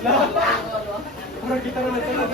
Parang kita naman ito lang.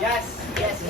Yes. Yes.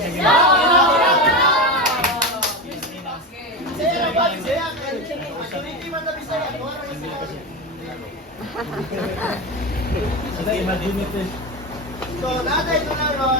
So, natay ito na yun.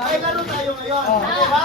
Ay, laro tayo ngayon. Okay ba?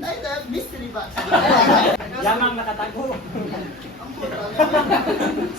Title, mystery box. Yamang nakatago.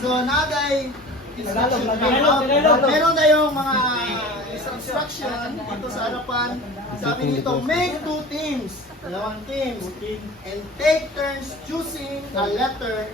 So, natay instruction. Meron tayong mga instruction dito sa harapan. Sabi nito, make 2 teams. Dalawang teams. And take turns choosing a letter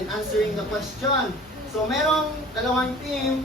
and answering the question. So, merong dalawang team.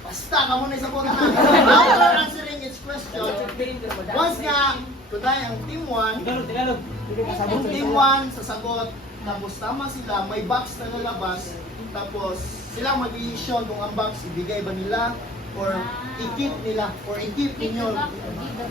Basta ka muna sa na. After answering each question, once nga, today ang team 1, yung team 1 sasagot, tapos tama sila, may box na lalabas, tapos sila mag-i-issue kung ang box ibigay ba nila or i-keep nila or i-keep ninyo.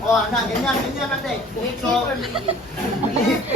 O, ganyan natin. So,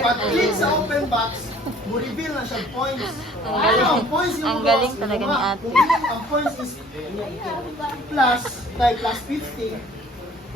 pag-click sa open box, mo-reveal na siya points. Ang points yung Ang galing talaga ni ate. Ang points is plus 50.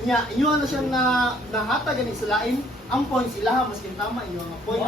Inyo na siya na nahata ganing sa lain. Ang points ilaha maskin tama inyo ang points.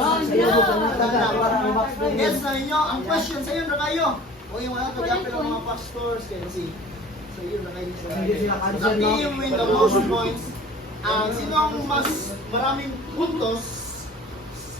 Yes na inyo. Ang question sa iyo na kayo. O yung mga kagapil ng mga pastors kasi sa iyo na kayo sa team win the most points. Sino ang mas maraming puntos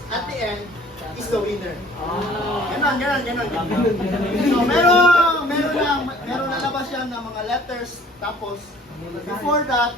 at the end is the winner. Ganon. So, meron na labas yan ng mga letters. Tapos, before that,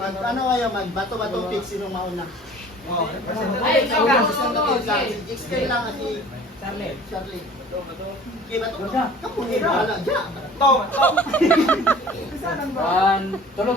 magbato-bato pick sino mauna. Ay, XK lang at si Charlie. Okay, bato ko. Kapuni, wala.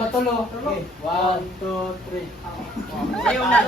Tulo. 1, 2, 3. Isa una.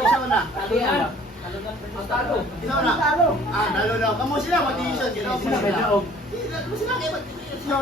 Isa na. Nalo na. Kamu sila mag-decision. Kamu sila kayo mag-decision. So,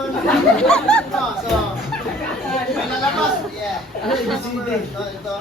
may lalabas. Yeah. Ito.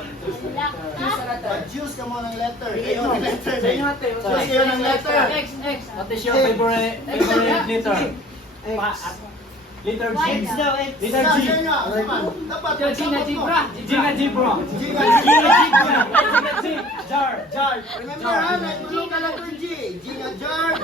Mag-choose ka mo ng letter. Kayo ng letter. Choose kayo ng letter. What is your favorite letter? Letter G. Letter G. Dapat. Gina. Jar. Remember ha, nagtulong ka letter G. Gina Jar.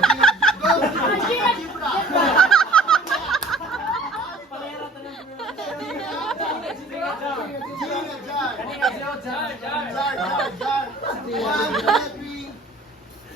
Gina Jibra.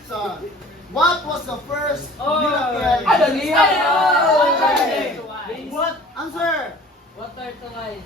So, what was the first miracle? What? Answer! Water to life.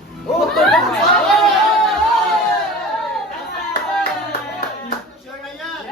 Sure na yan?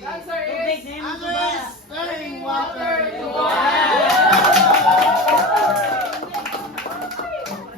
Answer is turning water to wine.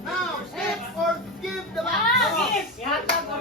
Now, skip or give the box.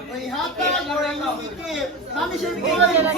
May hatag or yung ikip. Nami siya points.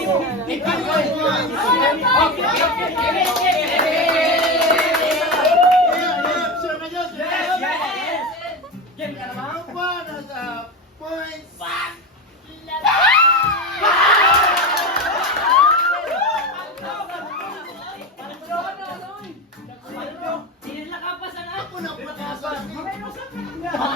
Next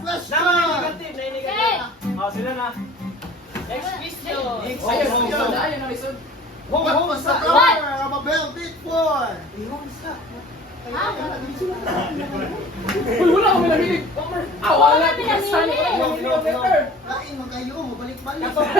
question. Sila na. Next question. What was the color of a velvet floor? Wala kami nahilig. Wala Lain mo kayo, mabalik-balik. Sorry.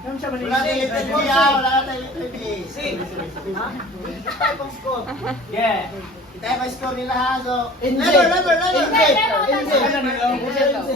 Wala tayong letter B ha, wala tayong letter B. Kita tayo pang score. Yeah. Kita tayo pang score nila ha, so... Letter.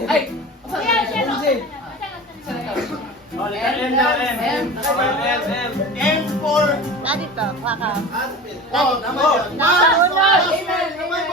Ay! M for... Dito, waka. Oh, naman yun. Amen. Amen.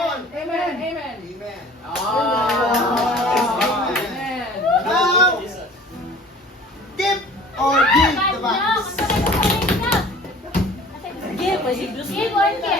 Amen. Amen. Oh.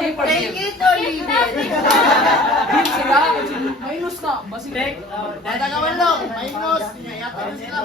keeper Take give. it or leave it. Give sila. Minus na. Basig. Dadagawan lang. Minus. Yata rin sila.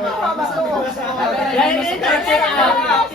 Then enter, take out.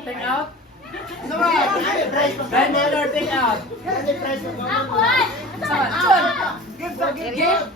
Take out. Then enter, take out. Give.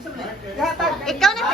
Ikaw na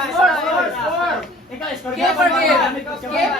Ikaw, score. Give or give? Give.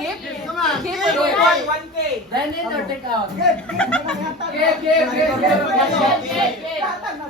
Give. Come on. Give or give? 1K. Then enter, take out. Give. Minus na.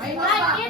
Ayaw, give.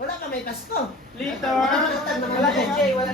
Wala ka may kasto. Lito. Wala na J. Wala.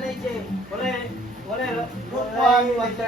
Group 1, 1,050.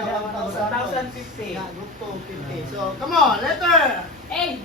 Group 2, 50. So, come on, letter. A.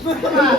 Come on.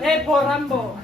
Eh, for Rambo.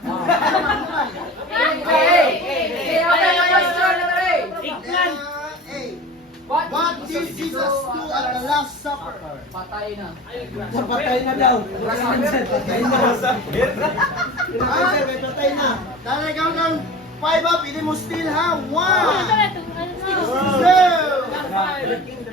Iklan. What did Jesus do at the Last Supper? Patay na. Patay na daw. Patay na. Talagang ng 5 up, hindi mo still ha. 1, 2,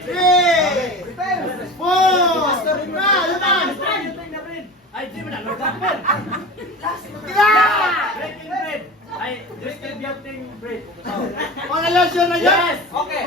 3, 4, Ay, di mo na. Lord Upper. Breaking bread. Ay, distributing bread. Mga lasyon na yan. Yes. Okay.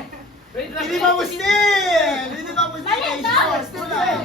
Hindi pa mo still. Hindi pa mo still. Still lang.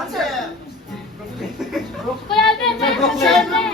Answer.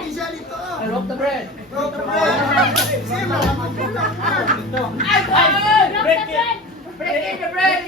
Isa dito. Rock the bread. Broke the bread. Same lang. Breaking the bread.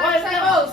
Disciples.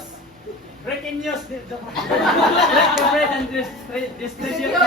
Breaking news. Break the bread and distribute to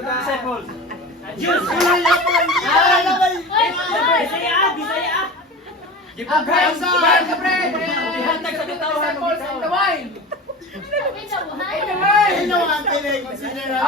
the disciples. Juice. Bisaya. Give the bread. Break the bread. Ihatag sa disciples and the wine. Sino ang pinag-consider? Break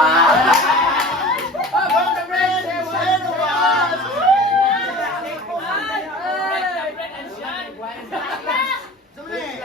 the bread.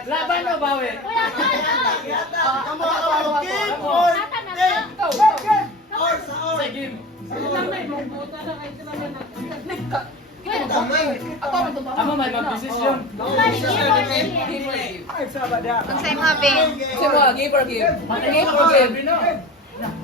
Laban o bawi? Come on, give or take. Or sa or. Sige. Amo may mag-desisyon. Kung sa'yo mga Ben. Sige, give or give. Give or give.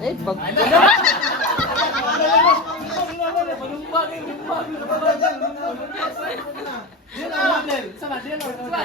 Eh, pag...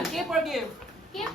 Give or give. Give.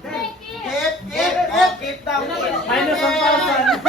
Keep down. Minus 1,000.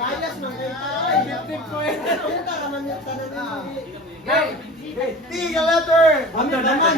Kailas ng Tiga letter. Ando naman.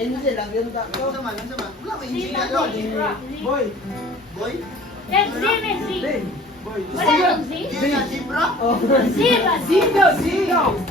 Enze lang yun ta. Ano man? Wala may engineer doon. Boy. Boy? Wala yung Z? Hindi nga, Zebra?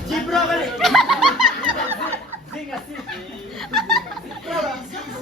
Zebra ka rin.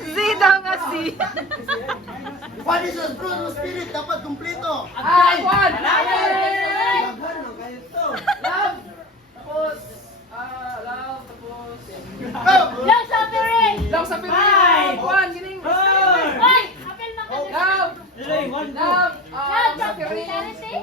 Z daw nga Z. What is the fruit of spirit? Dapat kumpleto. Ay! One! Love. Tapos, love, tapos, Go. Lang sa pirin! lang sa pirin. Ay! One, gining. Hoy! Apel man ka Love, love, Lang sa sa pirin. charity?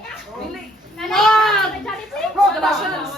Dili. Nanay sa charity? Congratulations.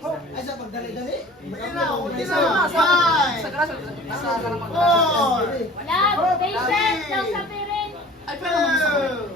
Ay, sa pagdali-dali? Hindi Sa na. Five. grasa, sa karaman. Four. Lang, patience! Lang sa pirin! Ay, pero mag-gusto.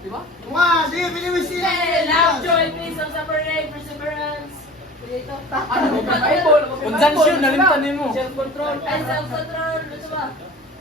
Di ba? One. Sige, pili sila. Love, joy, peace, long suffering, perseverance. Dito. Ano ba? Bible. Conjunction, nalimtanin mo. Self-control. And self-control. Ano ba?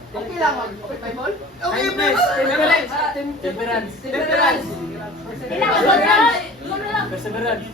Okay lang. Okay, Bible? Okay, Temperance. Temperance. Temperance. Ilang control? Ano lang? Perseverance.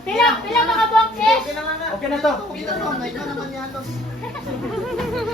Pila mga bongkes? Okay na to. Pita to, na ikaw naman yatos.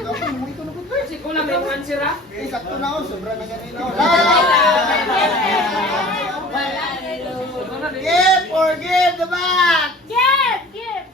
Okay, mo ito na po. Kasi kulang yung answer ha? Eh, sakto na ako, sobra na ganito. Wala. Wala. Give or give the back! Give! Give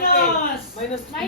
mo! Minus na!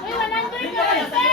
Uy, 100 na kasi!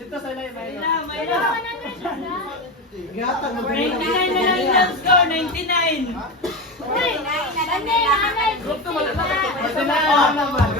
Dito sa ilay, Pero 100 na. Gatag mo 99 na lang yung score, 99. Uy, nanay. Group to wala na. Basta na naman.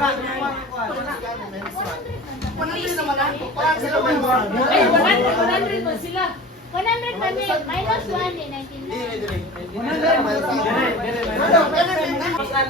Ay, 100 mo sila. 100 na din. Minus 1 eh, 99.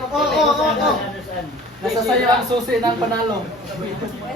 Oo. Nasa sayo ang susi ng panalo.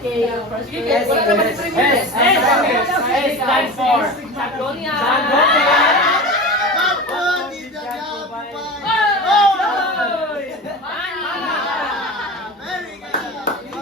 S stands for Sagdonia. Very good.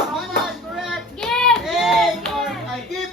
Mana is correct. Give! Hey, I give.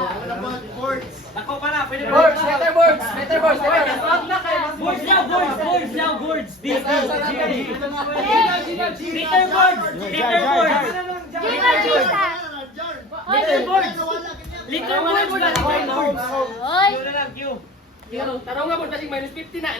What about boards? Ako pala, pwede ba? Boards, better boards. Boards now, boards. Peter boards! Little boards lang, boards. Oy! Taro nga po kasi minus 50 na.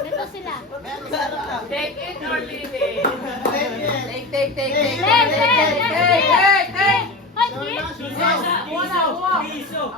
Dito sila. Take it or leave it. Take. Hoy,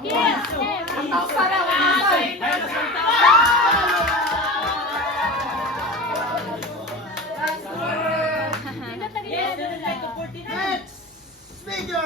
give! Next! Speaker,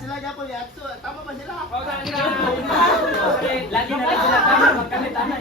sila gapon yan. Tama ba sila? Lagi na lang sila kami magkamit-anay.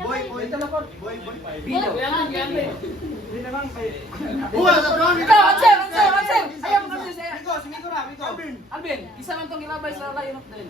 Boy. Ayaw mo kasi siya. Alvin, isa lang tong gilabay sa Lion of Den.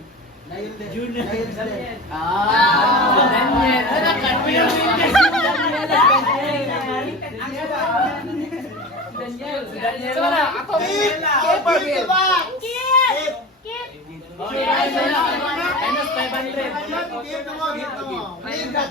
Daniel. Daniel. So na, ako. Give back! Give! Minus 500. Give mo. Mainam.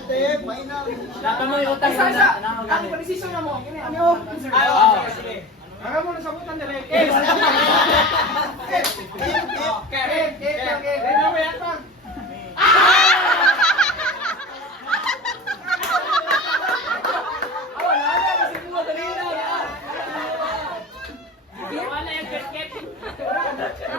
Dapat mo yung utang Sa. na. Ang pag-decision na mo. Ano? Sige. Ang mo na sagutan dali.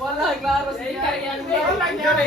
Wala, klaro si Karian. Yore.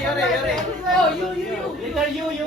Oh, you. Letter U, you.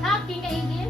Ah, king ka ingin?